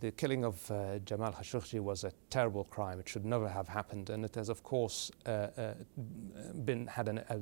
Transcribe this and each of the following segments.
The killing of Jamal Khashoggi was a terrible crime. It should never have happened, and it has, of course, had a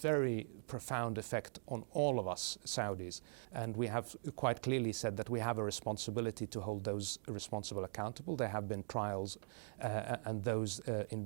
very profound effect on all of us Saudis. And we have quite clearly said that we have a responsibility to hold those responsible accountable. There have been trials, and those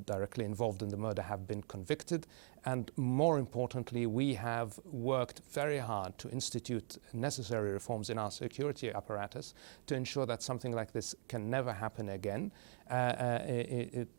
directly involved in the murder have been convicted. And more importantly, we have worked very hard to institute necessary reforms in our security apparatus to ensure that something like this can never happen again.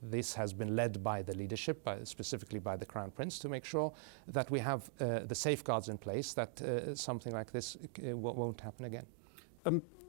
This has been led by the leadership, specifically by the Crown Prince, to make sure that we have the safeguards in place that something like this won't happen again.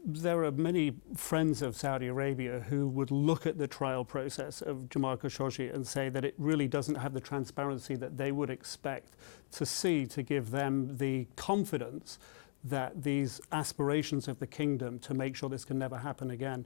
There are many friends of Saudi Arabia who would look at the trial process of Jamal Khashoggi and say that it really doesn't have the transparency that they would expect to see to give them the confidence that these aspirations of the kingdom to make sure this can never happen again,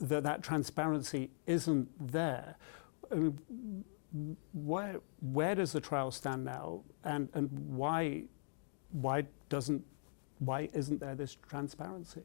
that transparency isn't there. I mean, where does the trial stand now, and why isn't there this transparency?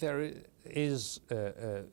There is a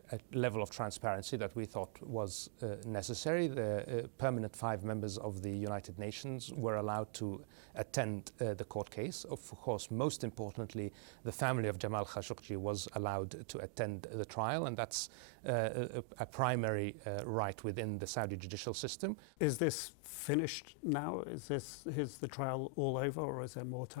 level of transparency that we thought was necessary. The permanent 5 members of the United Nations were allowed to attend the court case. Of course, most importantly, the family of Jamal Khashoggi was allowed to attend the trial, and that's a primary right within the Saudi judicial system. Is this finished now? Is the trial all over, or is there more to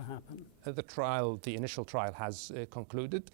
happen? The initial trial has concluded.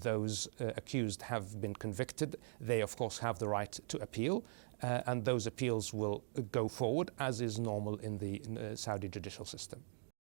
Those accused have been convicted. They, of course, have the right to appeal, and those appeals will go forward, as is normal in the Saudi judicial system.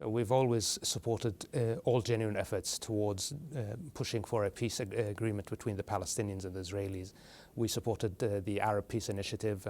We've always supported all genuine efforts towards pushing for a peace agreement between the Palestinians and the Israelis. We supported the Arab Peace Initiative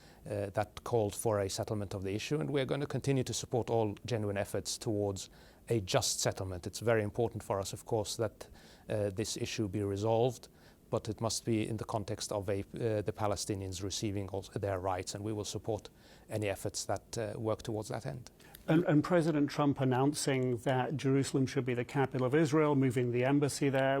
that called for a settlement of the issue, and we're going to continue to support all genuine efforts towards a just settlement. It's very important for us, of course, that this issue be resolved, but it must be in the context of the Palestinians receiving also their rights, and we will support any efforts that work towards that end. And President Trump announcing that Jerusalem should be the capital of Israel, moving the embassy there,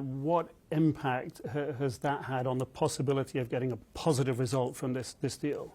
what impact has that had on the possibility of getting a positive result from this deal?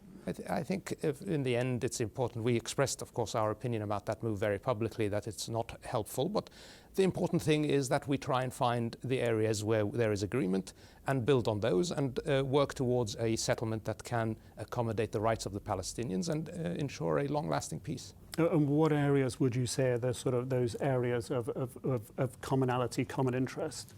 I think in the end it's important. We expressed, of course, our opinion about that move very publicly, that it's not helpful, but the important thing is that we try and find the areas where there is agreement and build on those and work towards a settlement that can accommodate the rights of the Palestinians and ensure a long-lasting peace. And what areas would you say are the sort of those areas of commonality, common interest?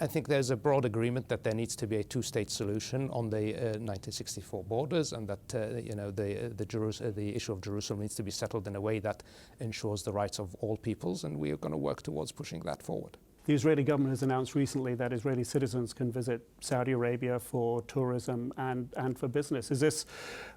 I think there's a broad agreement that there needs to be a two-state solution on the 1964 borders, and that the issue of Jerusalem needs to be settled in a way that ensures the rights of all peoples, and we are going to work towards pushing that forward. The Israeli government has announced recently that Israeli citizens can visit Saudi Arabia for tourism and for business. Is this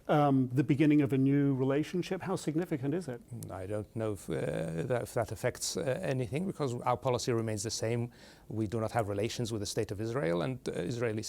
the beginning of a new relationship? How significant is it? I don't know if that affects anything, because our policy remains the same. We do not have relations with the State of Israel, and Israeli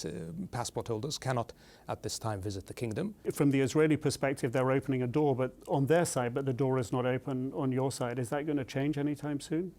passport holders cannot at this time visit the kingdom. From the Israeli perspective, they're opening a door but on their side, but the door is not open on your side. Is that going to change anytime soon?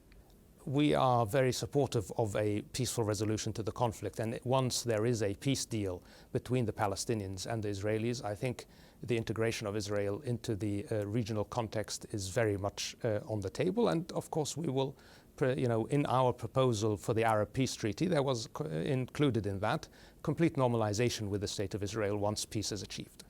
We are very supportive of a peaceful resolution to the conflict, and once there is a peace deal between the Palestinians and the Israelis, I think the integration of Israel into the regional context is very much on the table. And of course we will, in our proposal for the Arab Peace Treaty, there was included in that complete normalization with the State of Israel once peace is achieved.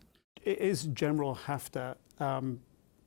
Is General Haftar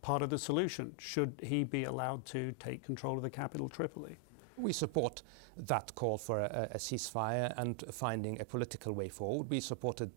part of the solution? Should he be allowed to take control of the capital, Tripoli? We support that call for a ceasefire and finding a political way forward. We supported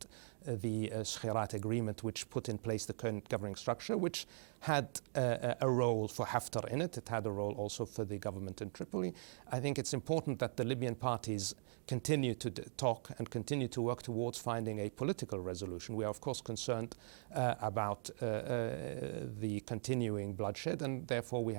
the Skhirat agreement, which put in place the current governing structure, which had a role for Haftar in it. It had a role also for the government in Tripoli. I think it's important that the Libyan parties continue to talk and continue to work towards finding a political resolution. We are, of course, concerned about the continuing bloodshed, and therefore we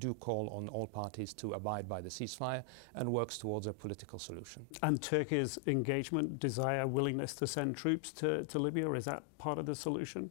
do call on all parties to abide by the ceasefire and works towards a political solution. And Turkey's engagement, desire, willingness to send troops to Libya, is that part of the solution?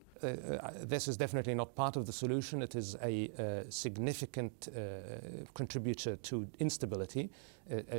This is definitely not part of the solution. It is a significant contributor to instability.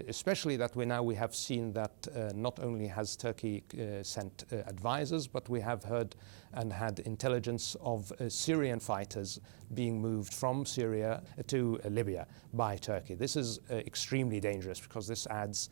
especially that we have seen that not only has Turkey sent advisors, but we have heard and had intelligence of Syrian fighters being moved from Syria to Libya by Turkey. This is extremely dangerous because this adds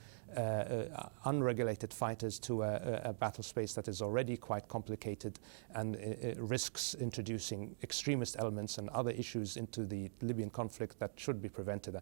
unregulated fighters to a battle space that is already quite complicated and risks introducing extremist elements and other issues into the Libyan conflict that should be prevented.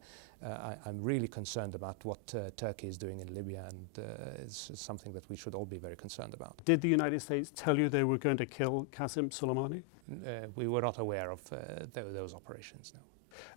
I'm really concerned about what Turkey is doing in Libya, and it's something that we should all be very concerned about. Did the United States tell you they were going to kill Qasem Soleimani? We were not aware of those operations, no.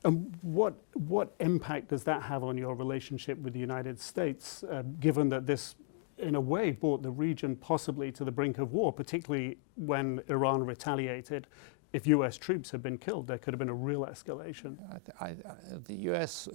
And what impact does that have on your relationship with the United States, given that this, in a way, brought the region possibly to the brink of war, particularly when Iran retaliated? If US troops had been killed, there could have been a real escalation. The US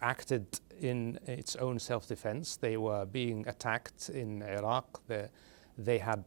acted in its own self-defense. They were being attacked in Iraq. They had,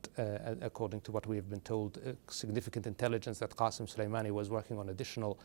according to what we have been told, significant intelligence that Qasem Soleimani was working on additional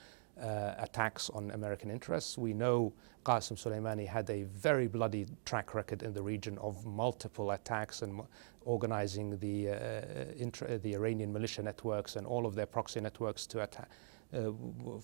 attacks on American interests. We know Qasem Soleimani had a very bloody track record in the region of multiple attacks and organizing the Iranian militia networks and all of their proxy networks to attack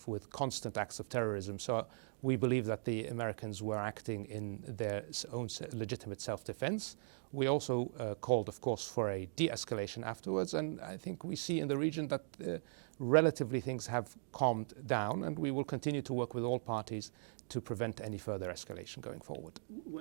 with constant acts of terrorism. So we believe that the Americans were acting in their own legitimate self-defense. We also called, of course, for a de-escalation afterwards, and I think we see in the region that relatively things have calmed down, and we will continue to work with all parties to prevent any further escalation going forward.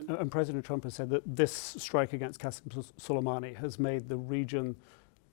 And President Trump has said that this strike against Qasem Soleimani has made the region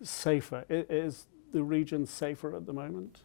safer. Is the region safer at the moment?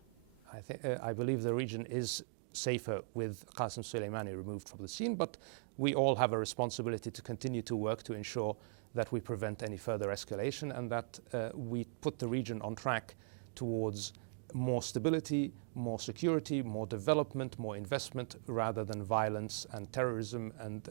I believe the region is safer with Qasem Soleimani removed from the scene, but we all have a responsibility to continue to work to ensure that we prevent any further escalation and that we put the region on track towards more stability, more security, more development, more investment, rather than violence and terrorism and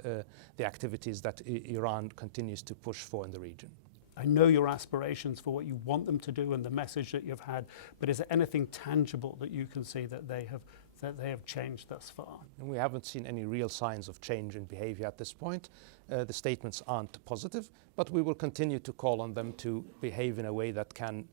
the activities that Iran continues to push for in the region. I know your aspirations for what you want them to do and the message that you've had, but is there anything tangible that you can see that they have changed thus far? And we haven't seen any real signs of change in behavior at this point. The statements aren't positive, but we will continue to call on them to behave in a way that can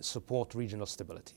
support regional stability.